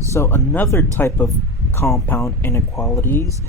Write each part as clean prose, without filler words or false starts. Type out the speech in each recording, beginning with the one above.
So another type of compound inequalities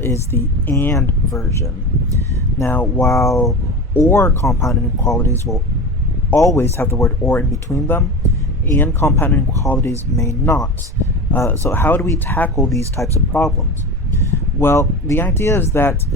is the AND version. Now, while OR compound inequalities will always have the word OR in between them, AND compound inequalities may not. So how do we tackle these types of problems? Well, the idea is that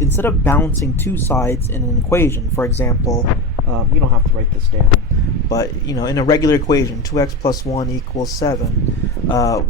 instead of balancing two sides in an equation, for example, you don't have to write this down, but in a regular equation, 2x plus 1 equals 7,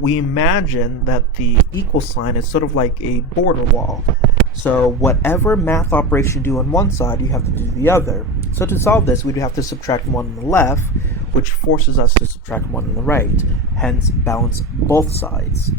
we imagine that the equal sign is sort of like a border wall. So whatever math operation you do on one side, you have to do the other. So to solve this, we'd have to subtract 1 on the left, which forces us to subtract 1 on the right, hence balance both sides.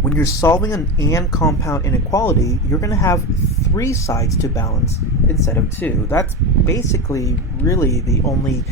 When you're solving an AND compound inequality, you're going to have 3 sides to balance instead of 2. That's basically really the only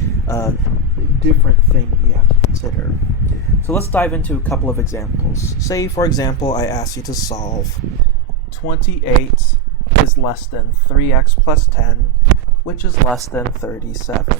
different thing you have to consider. So let's dive into a couple of examples. Say, for example, I ask you to solve 28 is less than 3x plus 10, which is less than 37.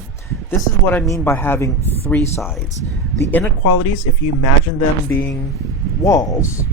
This is what I mean by having 3 sides. The inequalities, if you imagine them being walls,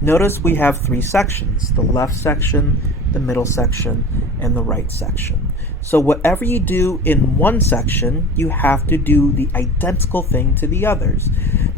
notice we have 3 sections: the left section, the middle section, and the right section. So whatever you do in one section, you have to do the identical thing to the others.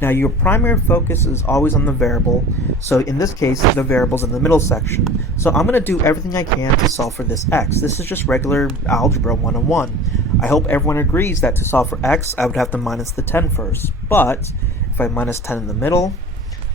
Now your primary focus is always on the variable, so in this case the variable's in the middle section. So I'm going to do everything I can to solve for this x. This is just regular algebra 101. I hope everyone agrees that to solve for x I would have to minus the 10 first, but if I minus 10 in the middle,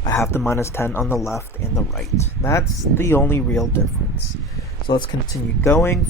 I have to minus 10 on the left and the right. That's the only real difference. So let's continue going.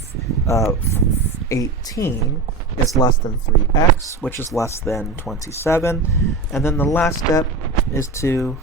18 is less than 3x, which is less than 27. And then the last step is to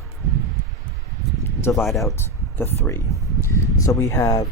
divide out the 3. So we have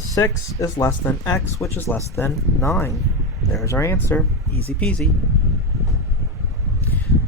6 is less than x, which is less than 9. There's our answer. Easy peasy.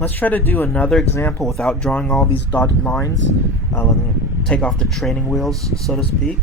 Let's try to do another example without drawing all these dotted lines. Let me take off the training wheels, so to speak.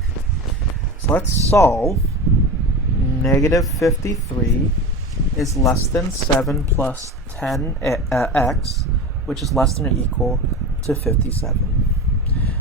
So let's solve negative 53 is less than 7 plus 10x, which is less than or equal to 57.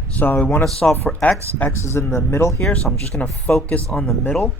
So I want to solve for x. X is in the middle here, so I'm just going to focus on the middle.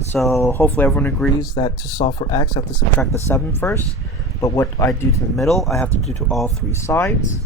So hopefully everyone agrees that to solve for x, I have to subtract the 7 first. But what I do to the middle, I have to do to all 3 sides.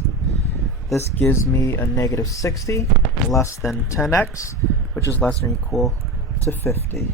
This gives me a negative 60, less than 10x, which is less than or equal to 50.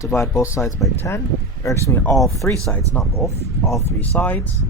Divide both sides by 10, or excuse me, all 3 sides, not both, all 3 sides.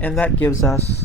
And that gives us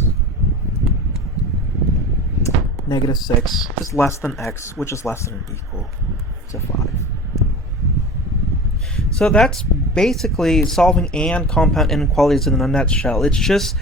negative 6 is less than x, which is less than or equal to 5. So that's basically solving AND compound inequalities in a nutshell. It's just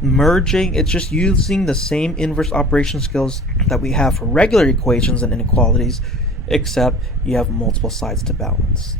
merging, it's just using the same inverse operation skills that we have for regular equations and inequalities, except you have multiple sides to balance.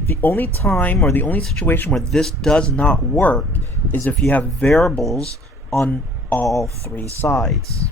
The only time or the only situation where this does not work is if you have variables on all 3 sides.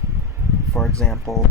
For example,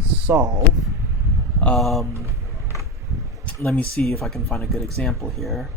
solve let me see if I can find a good example here.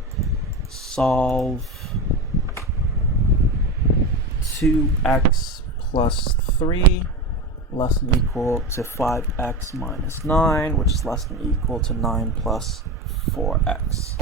Solve 2x plus 3 less than or equal to 5x minus 9, which is less than or equal to 9 plus 4x.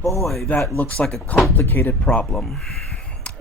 Boy, that looks like a complicated problem.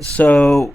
So,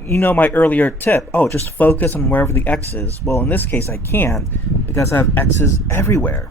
my earlier tip, just focus on wherever the x is. Well, in this case I can't, because I have x's everywhere.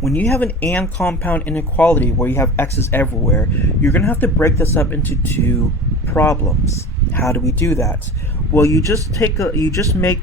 When you have an AND compound inequality where you have x's everywhere, you're going to have to break this up into 2 problems. How do we do that? Well, you just make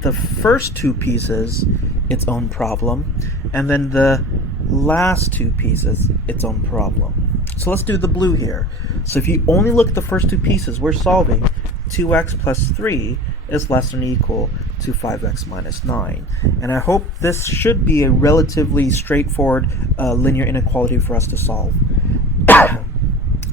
the first 2 pieces its own problem, and then the last 2 pieces its own problem. So let's do the blue here. So if you only look at the first 2 pieces, we're solving 2x plus 3 is less than or equal to 5x minus 9. And I hope this should be a relatively straightforward linear inequality for us to solve.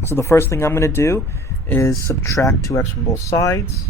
So the first thing I'm going to do is subtract 2x from both sides.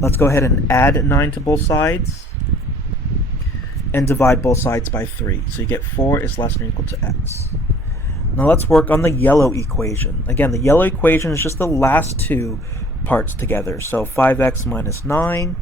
Let's go ahead and add 9 to both sides and divide both sides by 3. So you get 4 is less than or equal to x. Now let's work on the yellow equation. Again, the yellow equation is just the last two parts together. So 5x minus 9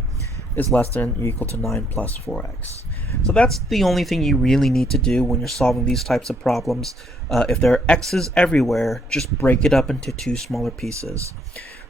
is less than or equal to 9 plus 4x. So that's the only thing you really need to do when you're solving these types of problems. If there are x's everywhere, just break it up into two smaller pieces.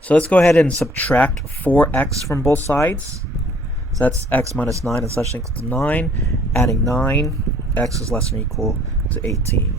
So let's go ahead and subtract 4x from both sides. So that's x minus 9 is less than or equal to 9. Adding 9, x is less than or equal to 18.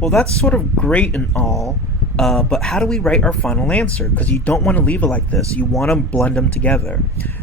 Well, that's sort of great and all, but how do we write our final answer? Because you don't want to leave it like this. You want to blend them together.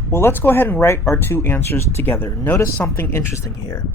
Well, let's go ahead and write our two answers together. Notice something interesting here.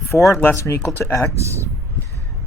4 less than or equal to x,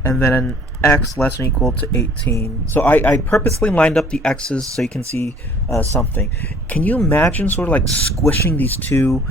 and then x less than or equal to 18. So I purposely lined up the x's so you can see something. Can you imagine sort of like squishing these two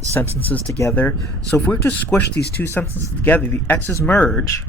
sentences together? So if we were to squish these two sentences together, the x's merge.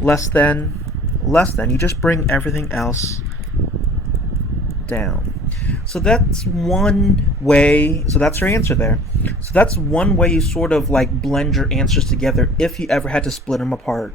Less than, you just bring everything else down. So that's one way, so that's your answer there. So that's one way you sort of like blend your answers together if you ever had to split them apart.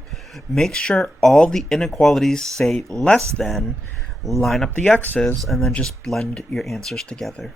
Make sure all the inequalities say less than, line up the x's, and then just blend your answers together.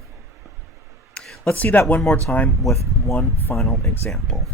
Let's see that one more time with one final example.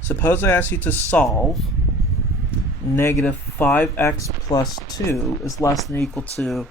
Suppose I ask you to solve negative 5x plus 2 is less than or equal to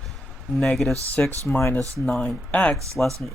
negative 6 minus 9x, less than,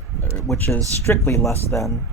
which is strictly less than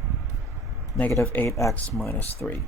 negative 8x minus 3.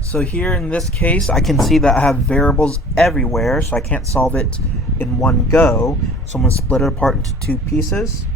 So here in this case, I can see that I have variables everywhere, so I can't solve it in one go. So I'm going to split it apart into two pieces.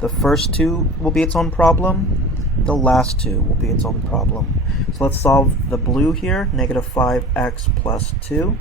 The first two will be its own problem. The last two will be its own problem. So let's solve the blue here. Negative 5x plus 2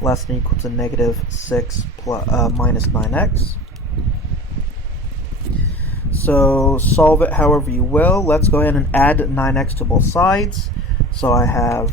less than or equal to negative 6 minus 9x. So solve it however you will. Let's go ahead and add 9x to both sides. So I have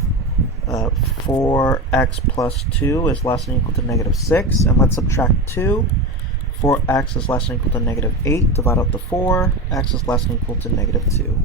4x plus 2 is less than or equal to negative 6. And let's subtract 2. 4x is less than or equal to negative 8. Divide out the 4. X is less than or equal to negative 2.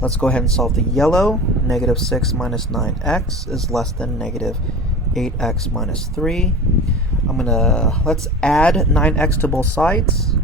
Let's go ahead and solve the yellow. Negative 6 minus 9x is less than negative 8x minus 3. Let's add 9x to both sides.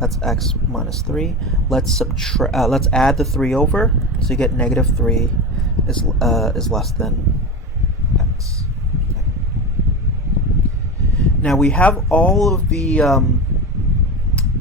That's x minus 3. Let's add the 3 over. So you get negative 3 is less than x. Now we have all of the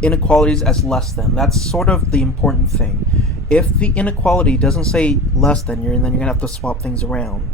inequalities as less than. That's sort of the important thing. If the inequality doesn't say less than, then you're going to have to swap things around.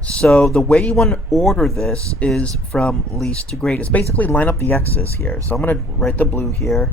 So the way you want to order this is from least to greatest. Basically line up the x's here. So I'm going to write the blue here.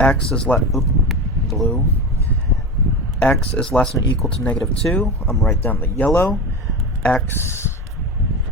X is less than or equal to negative 2. I'm going to write down the yellow. X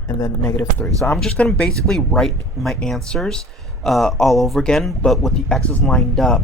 and then negative 3. So I'm just going to basically write my answers all over again, but with the x's lined up,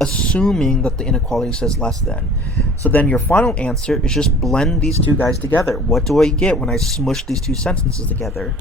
assuming that the inequality says less than. So then your final answer is just blend these two guys together. What do I get when I smush these two sentences together?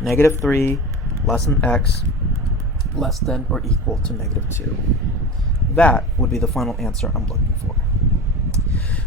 Negative 3 less than x less than or equal to negative 2. That would be the final answer I'm looking for.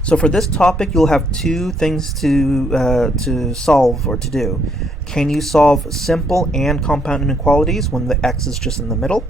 So for this topic, you'll have two things to solve or to do. Can you solve simple and compound inequalities when the x is just in the middle?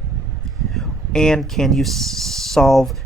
And can you solve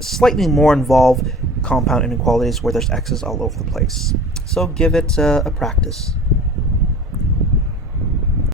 slightly more involved compound inequalities where there's x's all over the place? So give it a practice.